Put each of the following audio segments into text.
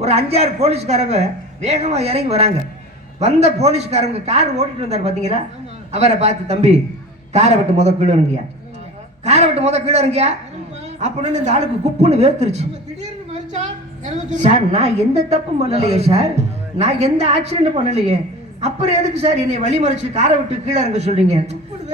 ஒரு 5-6 போலீஸ்காரங்க வேகமா இறங்கி வராங்க. வந்த போலீஸ்காரங்க கார் ஓட்டிட்டு வந்தார் பாத்தீங்களா, அவரை பார்த்து தம்பி காரை விட்டு முத கீழே இருங்கியா, காரை விட்டு முத கீழே இருங்கியா அப்படின்னு இந்த ஆளுக்கு குப்புன்னு வேர்த்துருச்சு. சார் நான் எந்த தப்பும் பண்ணலையே சார், நான் எந்த ஆக்சிடென்ட் பண்ணலையே, அப்புறம் எதுக்கு சார் என்னை வழி மறைச்சு காரை விட்டு கீழே இறங்க சொல்றீங்க?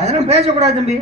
அதெல்லாம் பேசக்கூடாது தம்பி,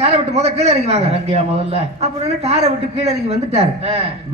காரை விட்டு கீழே இறங்கி வாங்க முதல்ல அப்படின்னு காரை விட்டு கீழே இறங்கி வந்துட்டாரு.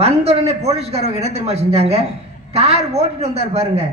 வந்த உடனே போலீஸ்காரங்க என்ன தெரியுமா செஞ்சாங்க, கார் ஓட்டிட்டு வந்தார் பாருங்க,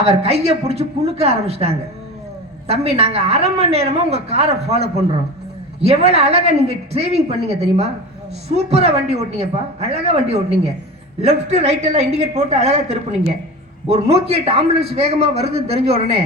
அவர் கையை பிடிச்சி குலுக்க ஆரம்பிச்சிட்டாங்க. தம்பி நாங்க 1/2 மணி நேரமா உங்க காரை ஃபாலோ பண்றோம், எவ்வளவு அழகா நீங்க டிரைவிங் பண்ணீங்க தெரியுமா, சூப்பரா வண்டி ஓட்டினீங்கப்பா, அழகா வண்டி ஓட்டினீங்க, லெஃப்ட் ரைட் எல்லாம் இண்டிகேட் போட்டு அழகா திருப்புனீங்க, ஒரு 108 ஆம்புலன்ஸ் வேகமா வருதுன்னு தெரிஞ்ச உடனே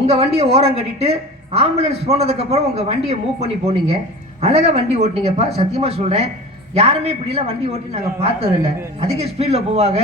உங்க வண்டியை ஓரம் கட்டிட்டு ஆம்புலன்ஸ் போனதுக்கு அப்புறம் உங்க வண்டியை மூவ் பண்ணி போனீங்க, அழகா வண்டி ஓட்டினீங்கப்பா. சத்தியமா சொல்றேன், யாருமே இப்படி எல்லாம் வண்டி ஓட்டி நாங்க பார்த்தது இல்லை. அதிக ஸ்பீட்ல போவாங்க,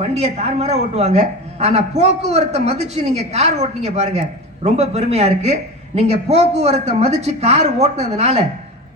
வண்டியை தார்மாரா ஓட்டுவாங்க. ஆனா போக்குவரத்தை மதிச்சு நீங்க கார் ஓட்டினீங்க பாருங்க, ரொம்ப பெருமையா இருக்கு. நீங்க போக்குவரத்தை மதிச்சு கார் ஓட்டினதுனால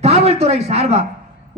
காவல்துறை சார்பா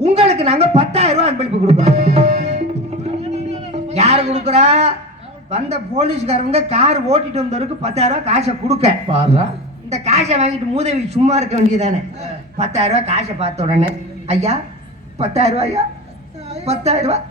உங்களுக்கு நாங்க 10,000 ரூபாய் அன்பளிப்பு கொடுக்குறோம். யாரு கொடுக்குறா? வந்த போலீஸ்காரங்க கார் ஓட்டிட்டு வந்தவருக்கு 10,000 ரூபாய் காசை கொடுக்க. இந்த காசை வாங்கிட்டு மூதேவி சும்மா இருக்க வேண்டியதானே. 10,000 ரூபாய் காசை பார்த்த உடனே ஐயா 10,000 ரூபாயா, 10,000 ரூபாய்,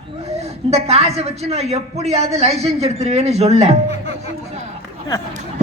இந்த காசை வச்சு நான் எப்படியாவது லைசன்ஸ் எடுத்துருவேன்னு சொல்ல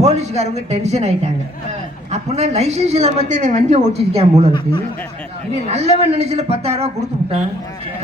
போலீஸ்காரங்க டென்ஷன் ஆயிட்டாங்க. அப்படின்னா லைசன்ஸ் இல்லாம இவன் வண்டியை ஓட்டிருக்கான் போல இருக்கு, இவன் நல்லவன் நினைச்சல 10,000 ரூபாய் கொடுத்து விட்டான்,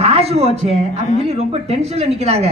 காசு ஓச்சே அப்படின்னு சொல்லி ரொம்ப டென்ஷன்ல நிக்கிறாங்க.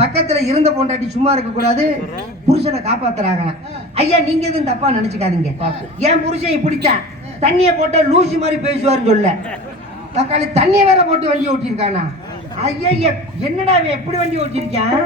பக்கத்துல இருந்த பொண்டாட்டி சும்மா இருக்க கூடாது, புருஷனை காப்பாத்துறாங்க. ஐயா நீங்க எதுவும் தப்பா நினைச்சுக்காதீங்க, என் புருஷன் இப்படித்தான் தண்ணியை போட்டா லூசி மாதிரி பேசுவாருன்னு சொல்ல, தக்காளி தண்ணியை வேற போட்டு வண்டி ஓட்டிருக்கானா. ஐயா என்னடா எப்படி வண்டி ஓட்டிருக்கான்,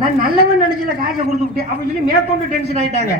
நான் நல்லவன் நினைச்சல காசை கொடுத்து விட்டேன் அப்படின்னு சொல்லி மேற்கொண்டு டென்ஷன் ஆயிட்டாங்க.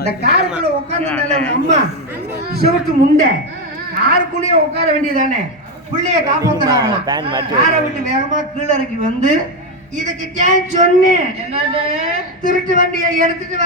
இந்த காருக்குள்ள உட்கார்ந்து அம்மா சிவட்டு முண்டை காருக்குள்ளேயே உட்கார வேண்டியதானே, பிள்ளைய காப்பாத்துறாங்க. காரை விட்டு வேகமா கீழே இறக்கி வந்து இதுக்கு ஏன் சொன்னேன், திருட்டு வண்டியை எடுத்துட்டு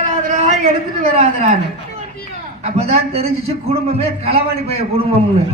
வராதரான்னு. அப்பதான் தெரிஞ்சிச்சு குடும்பமே களவாணி பைய குடும்பம்னு.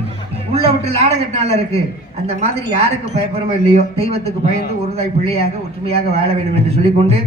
உள்ள விட்டு லாடகட்டினால இருக்கு. அந்த மாதிரி யாருக்கு பயப்படுறமோ இல்லையோ தெய்வத்துக்கு பயந்து ஒருதாய் பிள்ளையாக ஒற்றுமையாக வாழ வேண்டும் என்று சொல்லிக்கொண்டு,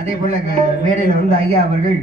அதே போல மேடையில் வந்து ஐயா அவர்கள்